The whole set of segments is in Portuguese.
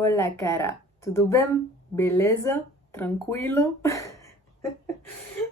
Olá, cara. Tudo bem? Beleza? Tranquilo?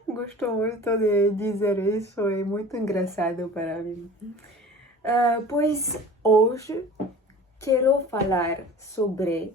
Gosto muito de dizer isso, é muito engraçado para mim. Pois hoje quero falar sobre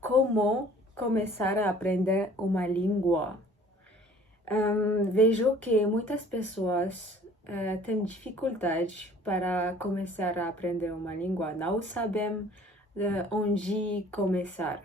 como começar a aprender uma língua. Vejo que muitas pessoas têm dificuldade para começar a aprender uma língua, não sabem onde começar,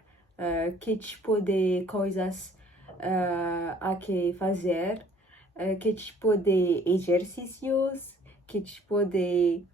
que tipo de coisas há que fazer, que tipo de exercícios, que tipo de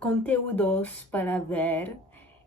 conteúdos para ver.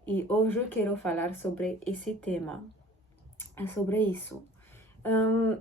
E hoje eu quero falar sobre esse tema, sobre isso. Hum,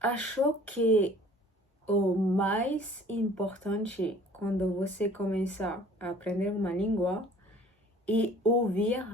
Acho que o mais importante quando você começar a aprender uma língua é ouvir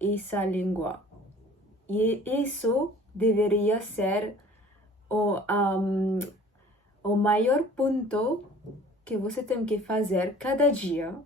essa língua. E isso deveria ser o maior ponto que você tem que fazer cada dia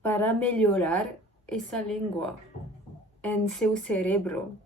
para melhorar essa língua em seu cérebro.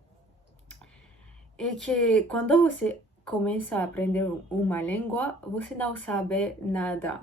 É que quando você começa a aprender uma língua, você não sabe nada.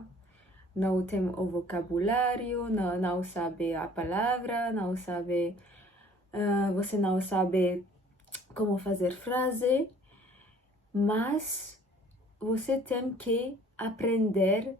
Não tem o vocabulário, não sabe a palavra, não sabe, você não sabe como fazer frase, mas você tem que aprender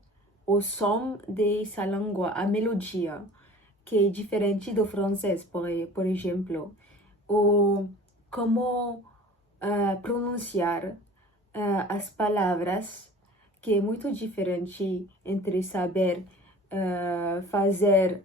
o som dessa língua, a melodia, que é diferente do francês, por exemplo, ou como pronunciar as palavras, que é muito diferente entre saber fazer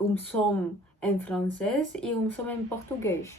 um som em francês e um som em português.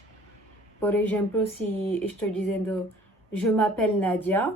Por exemplo, se estou dizendo je m'appelle Nadia,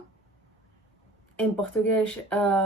em português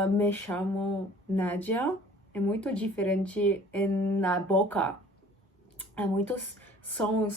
me chamo Nadia, é muito diferente na boca. Há muitos sons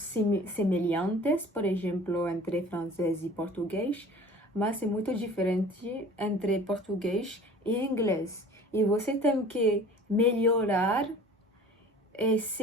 semelhantes, por exemplo, entre francês e português, mas é muito diferente entre português e inglês. E você tem que melhorar essa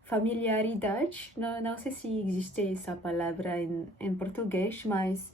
familiaridade. Não sei se existe essa palavra em português, mas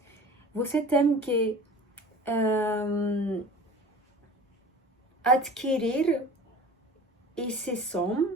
você tem que adquirir esse som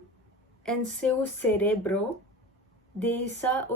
em seu cérebro dessa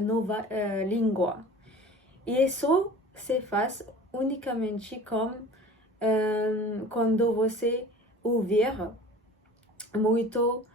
nova língua. E isso se faz unicamente quando você ouvir muito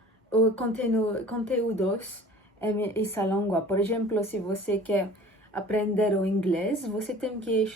conteúdos em essa língua. Por exemplo, se você quer aprender o inglês, você tem que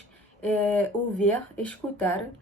ouvir, escutar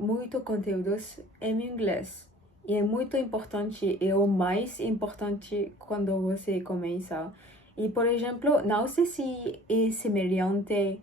muito conteúdos em inglês. E é muito importante, é o mais importante quando você começa. E, por exemplo, não sei se é semelhante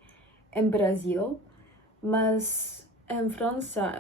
em Brasil, mas em França,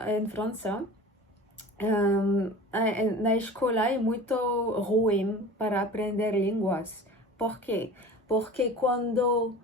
na escola é muito ruim para aprender línguas. Por quê? Porque quando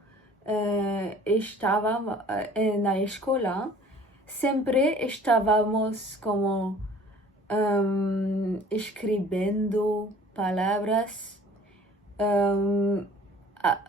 estava na escola, sempre estávamos como escrevendo palavras,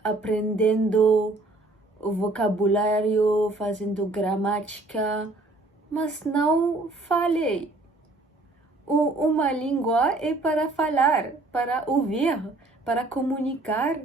aprendendo o vocabulário, fazendo gramática, mas não falei. Uma língua é para falar, para ouvir, para comunicar.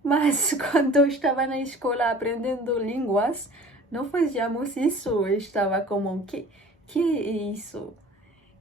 Mas quando eu estava na escola aprendendo línguas, não fazíamos isso. Eu estava como, que é isso?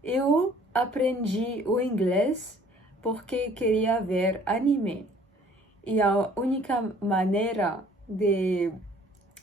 Eu aprendi o inglês porque queria ver anime. E a única maneira de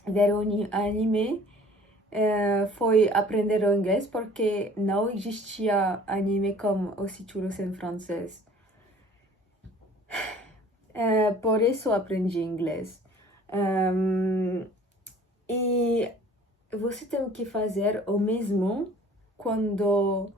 ver anime foi aprender o inglês porque não existia anime com os títulos em francês. Por isso aprendi inglês. E você tem que fazer o mesmo quando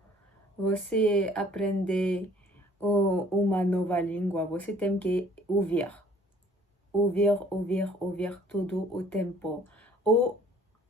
você aprender uma nova língua. Você tem que ouvir. Ouvir, ouvir, ouvir todo o tempo. O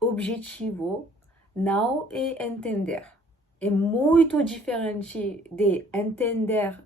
objetivo não é entender. É muito diferente de entender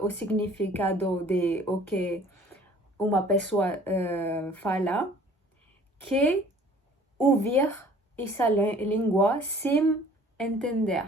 o significado de o que uma pessoa fala, que ouvir essa língua sem entender.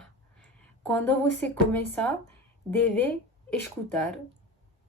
Quando você começar, deve escutar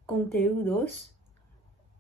conteúdos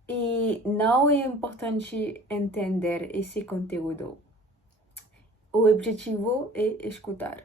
e não é importante entender esse conteúdo. O objetivo é escutar.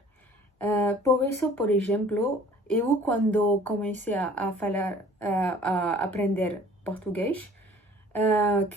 Por isso, por exemplo, eu quando comecei a falar, a aprender português,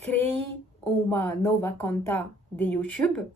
criei uma nova conta de YouTube,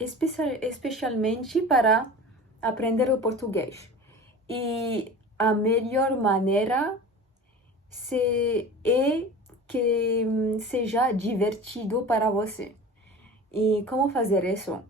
especialmente para aprender o português. E a melhor maneira é que seja divertido para você. E como fazer isso?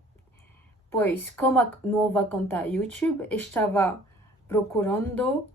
Pois, como a nova conta YouTube, estava procurando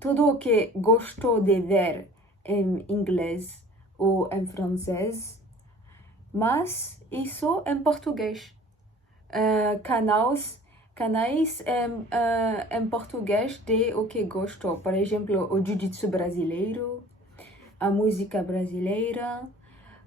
tudo o que gosto de ver em inglês ou em francês, mas isso em português. Canais em português de o que gosto. Por exemplo, o jiu-jitsu brasileiro, a música brasileira,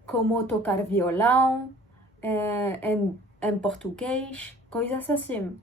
como tocar violão em português, coisas assim.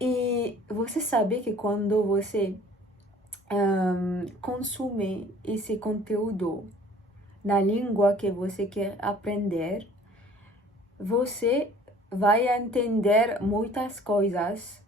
E você sabe que quando você consome esse conteúdo na língua que você quer aprender, você vai entender muitas coisas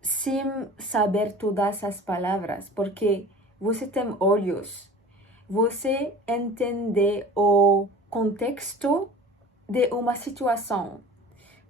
sem saber todas as palavras, porque você tem olhos, você entende o contexto de uma situação.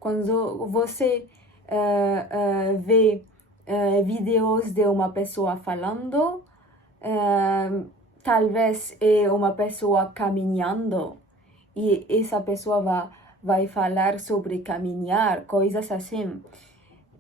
Quando você vê vídeos de uma pessoa falando, talvez é uma pessoa caminhando e essa pessoa vai falar sobre caminhar, coisas assim.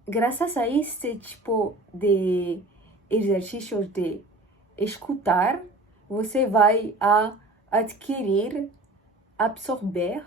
Graças a esse tipo de exercícios de escutar, você vai adquirir, absorver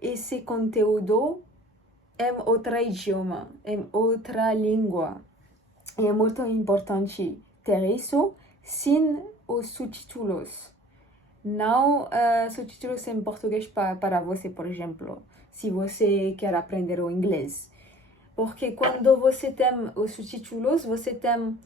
esse conteúdo em outro idioma, em outra língua. E é muito importante ter isso sem os subtítulos. Não subtítulos em português para você, por exemplo, se você quer aprender o inglês. Porque quando você tem os subtítulos, você tem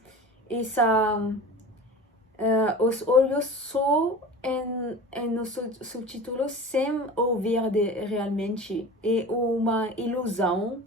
os olhos só em os subtítulos sem ouvir realmente. É uma ilusão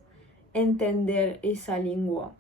entender essa língua.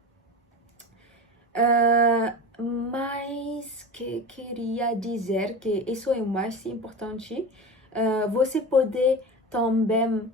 Mas que queria dizer que isso é o mais importante. Você pode também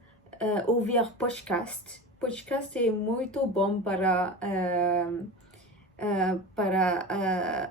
ouvir podcast. Podcast é muito bom para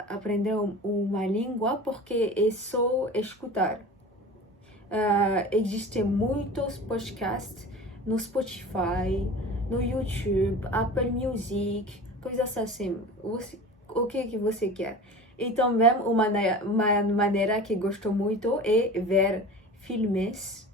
aprender uma língua, porque é só escutar. Existem muitos podcasts no Spotify, no YouTube, Apple Music, coisas assim. O que você quer. E também uma maneira que gosto muito é ver filmes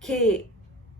que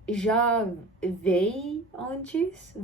já vi antes.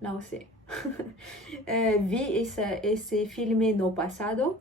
Não sei. Vi esse filme no passado,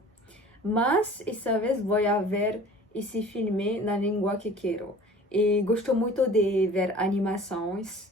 mas essa vez vou ver esse filme na língua que quero. E gosto muito de ver animações,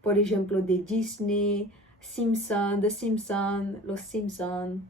por exemplo, de Disney, The Simpsons, Los Simpsons,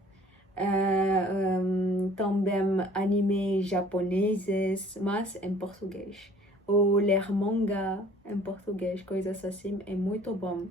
também anime japoneses, mas em português. Ou ler manga em português, coisas assim, é muito bom.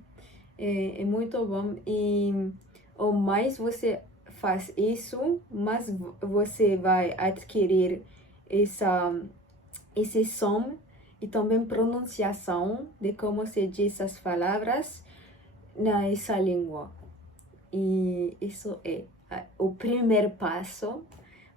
É muito bom e o mais você faz isso, mais você vai adquirir esse som e também pronunciação de como se diz as palavras nessa língua. E isso é o primeiro passo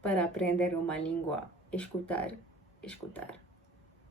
para aprender uma língua. Escutar, escutar,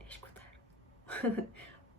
escutar.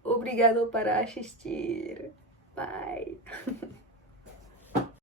Obrigado por assistir. Bye.